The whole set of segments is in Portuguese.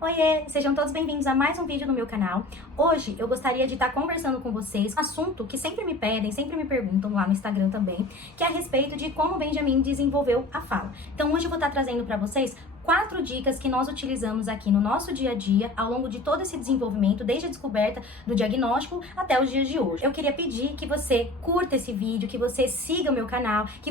Oiê, sejam todos bem-vindos a mais um vídeo no meu canal. Hoje eu gostaria de estar conversando com vocês um assunto que sempre me pedem, sempre me perguntam lá no Instagram também, que é a respeito de como o Benjamin desenvolveu a fala. Então hoje eu vou estar trazendo para vocês 4 dicas que nós utilizamos aqui no nosso dia a dia, ao longo de todo esse desenvolvimento, desde a descoberta do diagnóstico até os dias de hoje. Eu queria pedir que você curta esse vídeo, que você siga o meu canal, que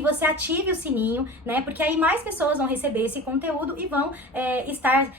você ative o sininho, né? Porque aí mais pessoas vão receber esse conteúdo e vão estar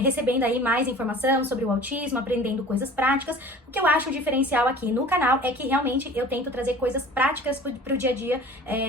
recebendo aí mais informação sobre o autismo, aprendendo coisas práticas. O que eu acho diferencial aqui no canal é que realmente eu tento trazer coisas práticas para o dia a dia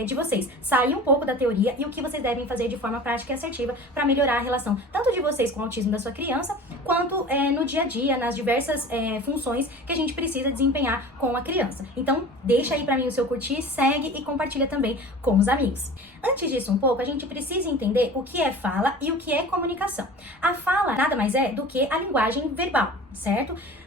de vocês. Sair um pouco da teoria e o que vocês devem fazer de forma prática e assertiva para melhorar a relação tanto de vocês com o autismo da sua criança, quanto no dia a dia, nas diversas funções que a gente precisa desempenhar com a criança. Então, deixa aí pra mim o seu curtir, segue e compartilha também com os amigos. Antes disso um pouco, a gente precisa entender o que é fala e o que é comunicação. A fala nada mais é do que a linguagem verbal, certo?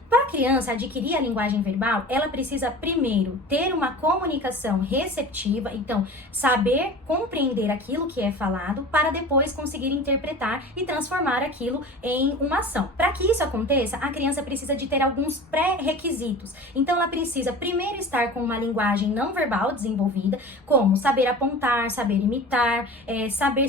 Para a criança adquirir a linguagem verbal, ela precisa primeiro ter uma comunicação receptiva, então saber compreender aquilo que é falado para depois conseguir interpretar e transformar aquilo em uma ação. Para que isso aconteça, a criança precisa de ter alguns pré-requisitos. Então ela precisa primeiro estar com uma linguagem não verbal desenvolvida, como saber apontar, saber imitar, saber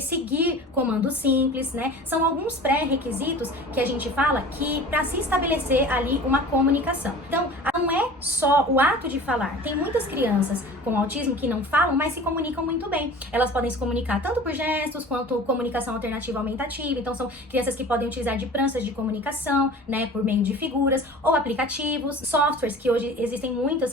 seguir comandos simples, né? São alguns pré-requisitos que a gente fala que para se estabelecer ali uma comunicação. Então, não é só o ato de falar. Tem muitas crianças com autismo que não falam, mas se comunicam muito bem. Elas podem se comunicar tanto por gestos, quanto comunicação alternativa aumentativa. Então, são crianças que podem utilizar de pranchas de comunicação, né, por meio de figuras, ou aplicativos, softwares, que hoje existem muitas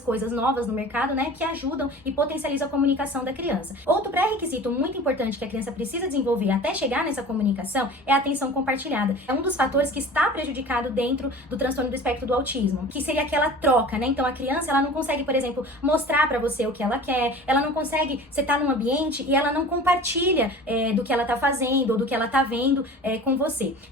coisas novas no mercado, né, que ajudam e potencializam a comunicação da criança. Outro pré-requisito muito importante que a criança precisa desenvolver até chegar nessa comunicação é a atenção compartilhada. É um dos fatores que está prejudicado dentro do transtorno do espectro do autismo, que seria aquela troca, né? Então a criança, ela não consegue, por exemplo, mostrar pra você o que ela quer, ela não consegue, você tá num ambiente e ela não compartilha do que ela tá fazendo ou do que ela tá vendo com você.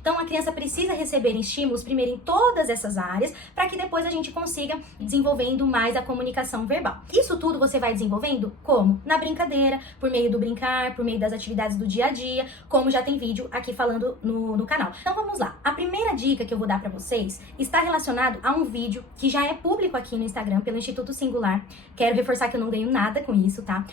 Então a criança precisa receber estímulos primeiro em todas essas áreas, para que depois a gente consiga desenvolvendo mais a comunicação verbal. Isso tudo você vai desenvolvendo como? Na brincadeira, por meio do brincar, por meio das atividades do dia a dia, como já tem vídeo aqui falando no canal. Então vamos lá. A primeira dica que eu vou dar pra vocês está relacionada a um vídeo que já é público aqui no Instagram pelo Instituto Singular. Quero reforçar que eu não ganho nada com isso, tá?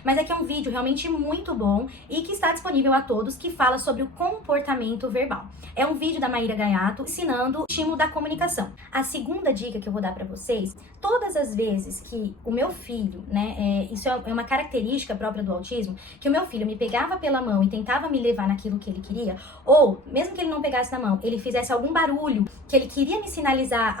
Mas é que é um vídeo realmente muito bom e que está disponível a todos, que fala sobre o comportamento verbal. É um vídeo da Maíra Gaiato ensinando o estímulo da comunicação. A segunda dica que eu vou dar pra vocês, todas as vezes que o meu filho, né, isso é uma característica própria do autismo, que o meu filho me pegava pela mão e tentava me levar naquilo que ele queria, ou mesmo que ele não pegasse na mão, ele fizesse algum barulho, que ele queria me sinalizar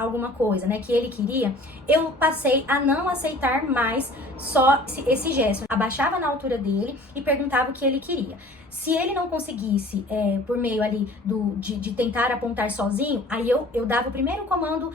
alguma coisa, né, que ele queria, eu passei a não aceitar mais só esse gesto. Abaixava na altura dele e perguntava o que ele queria. Se ele não conseguisse, por meio ali de tentar apontar sozinho, aí eu dava o primeiro comando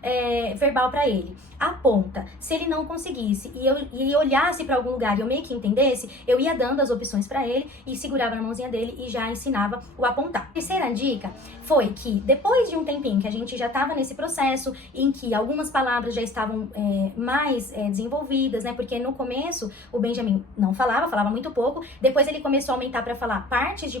verbal para ele. Aponta. Se ele não conseguisse e olhasse para algum lugar e eu meio que entendesse, eu ia dando as opções para ele e segurava na mãozinha dele e já ensinava o apontar. A terceira dica foi que depois de um tempinho que a gente já estava nesse processo, em que algumas palavras já estavam mais desenvolvidas, né? Porque no começo o Benjamin não falava muito pouco, depois ele começou a aumentar para falar partes de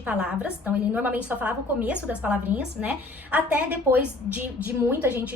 palavras, então ele normalmente só falava o começo das palavrinhas, né? Até depois de muito a gente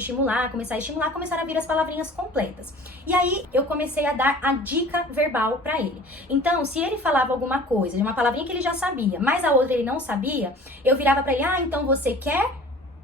começaram a vir as palavrinhas completas. E aí eu comecei a dar a dica verbal para ele. Então, se ele falava alguma coisa, de uma palavrinha que ele já sabia, mas a outra ele não sabia, eu virava para ele: então você quer?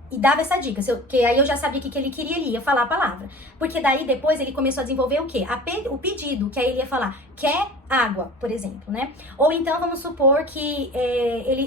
E dava essa dica, que aí eu já sabia que ele queria, ele ia falar a palavra. Porque daí depois ele começou a desenvolver o quê? O pedido, que aí ele ia falar: quer água, por exemplo, né? Ou então vamos supor que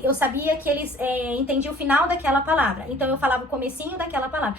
eu sabia que eles entendiam o final daquela palavra. Então eu falava o comecinho daquela palavra.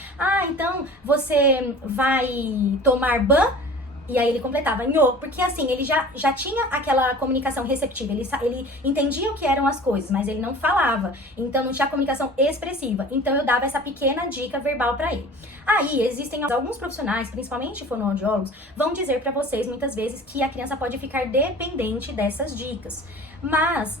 Então você vai tomar banho? E aí ele completava nho, porque assim, ele já tinha aquela comunicação receptiva, ele entendia o que eram as coisas, mas ele não falava, então não tinha comunicação expressiva. Então eu dava essa pequena dica verbal para ele. Aí existem alguns profissionais, principalmente fonoaudiólogos, vão dizer para vocês muitas vezes que a criança pode ficar dependente dessas dicas. Mas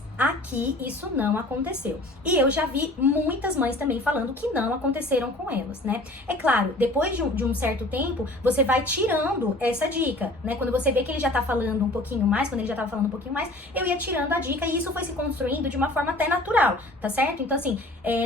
aqui isso não aconteceu. E eu já vi muitas mães também falando que não aconteceram com elas, né? É claro, depois de um certo tempo, você vai tirando essa dica. dica, né? Quando você vê que ele já tá falando um pouquinho mais, quando ele já tava falando um pouquinho mais, eu ia tirando a dica e isso foi se construindo de uma forma até natural, tá certo? Então, assim,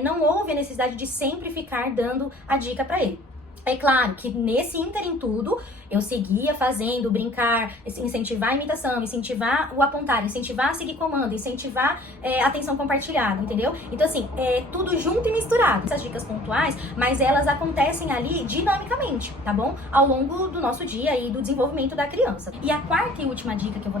não houve a necessidade de sempre ficar dando a dica pra ele. É claro que nesse ínterim tudo, eu seguia fazendo, brincar, incentivar a imitação, incentivar o apontar, incentivar a seguir comando, incentivar a atenção compartilhada, entendeu? Então, assim, tudo junto e misturado. Essas dicas pontuais, mas elas acontecem ali dinamicamente, tá bom? Ao longo do nosso dia e do desenvolvimento da criança. E a quarta e última dica que eu vou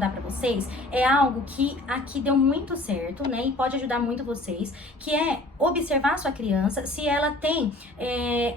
dar pra vocês é algo que aqui deu muito certo, né? E pode ajudar muito vocês, que é observar a sua criança se ela tem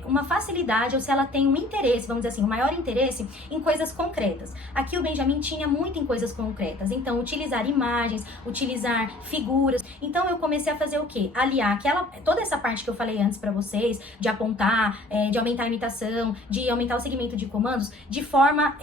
uma facilidade ou se ela tem um interesse, vamos dizer assim, um maior interesse em coisas concretas. Aqui o Benjamin tinha muito em coisas concretas, então utilizar imagens, utilizar figuras. Então eu comecei a fazer o quê? Aliar toda essa parte que eu falei antes pra vocês, de apontar, de aumentar a imitação, de aumentar o segmento de comandos, de forma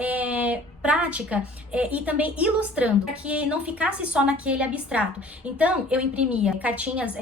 prática e também ilustrando, para que não ficasse só naquele abstrato. Então eu imprimia cartinhas,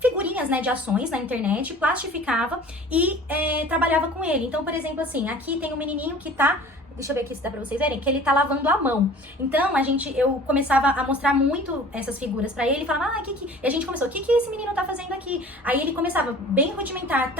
figurinhas, né, de ações na internet, plastificava e trabalhava com ele. Então, por exemplo, assim, aqui tem um menininho que tá, deixa eu ver aqui se dá pra vocês verem, que ele tá lavando a mão. Então, eu começava a mostrar muito essas figuras pra ele, e falava, e a gente começou, o que esse menino tá fazendo aqui? Aí ele começava, bem rudimentar,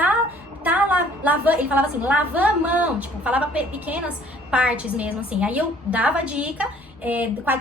lavando, ele falava assim, lava a mão, tipo, falava pequenas partes mesmo, assim. Aí eu dava a dica,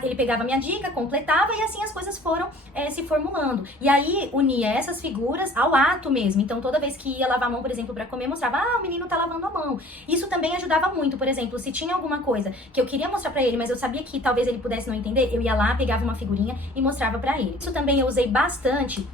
ele pegava a minha dica, completava e assim as coisas foram se formulando. E aí unia essas figuras ao ato mesmo. Então toda vez que ia lavar a mão, por exemplo, pra comer, mostrava, o menino tá lavando a mão. Isso também ajudava muito. Por exemplo, se tinha alguma coisa que eu queria mostrar pra ele, mas eu sabia que talvez ele pudesse não entender, eu ia lá, pegava uma figurinha e mostrava pra ele. Isso também eu usei bastante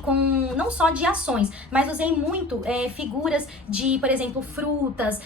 com não só de ações, mas usei muito figuras de, por exemplo, frutas,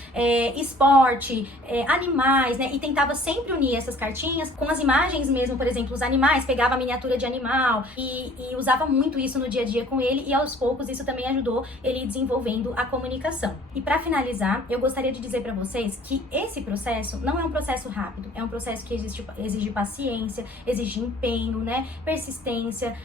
esporte, animais, né? E tentava sempre unir essas cartinhas com as imagens mesmo, por exemplo, os animais, pegava a miniatura de animal e usava muito isso no dia a dia com ele e aos poucos isso também ajudou ele desenvolvendo a comunicação. E para finalizar, eu gostaria de dizer para vocês que esse processo não é um processo rápido, é um processo que exige paciência, exige empenho, né? Persistência,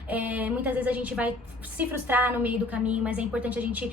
muitas vezes a gente vai se frustrar no meio do caminho, mas é importante a gente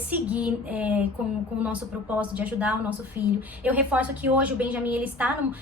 seguir com o nosso propósito de ajudar o nosso filho. Eu reforço que hoje o Benjamin ele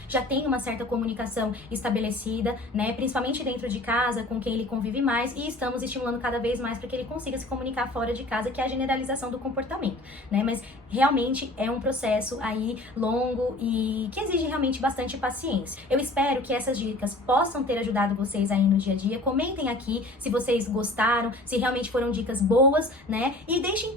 já tem uma certa comunicação estabelecida, né? Principalmente dentro de casa, com quem ele convive mais, e estamos estimulando cada vez mais para que ele consiga se comunicar fora de casa, que é a generalização do comportamento, né? Mas realmente é um processo aí longo e que exige realmente bastante paciência. Eu espero que essas dicas possam ter ajudado vocês aí no dia a dia. Comentem aqui se vocês gostaram, se realmente foram dicas boas, né? E deixem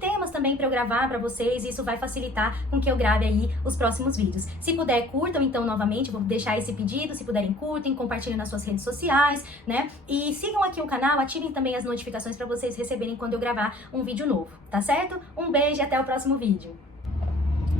temas também para eu gravar para vocês, isso vai facilitar com que eu grave aí os próximos vídeos. Se puder, curtam então novamente, vou deixar esse pedido, se puderem curtem, compartilhem nas suas redes sociais, né? E sigam aqui o canal, ativem também as notificações para vocês receberem quando eu gravar um vídeo novo, tá certo? Um beijo e até o próximo vídeo.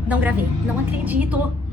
Não gravei, não acredito!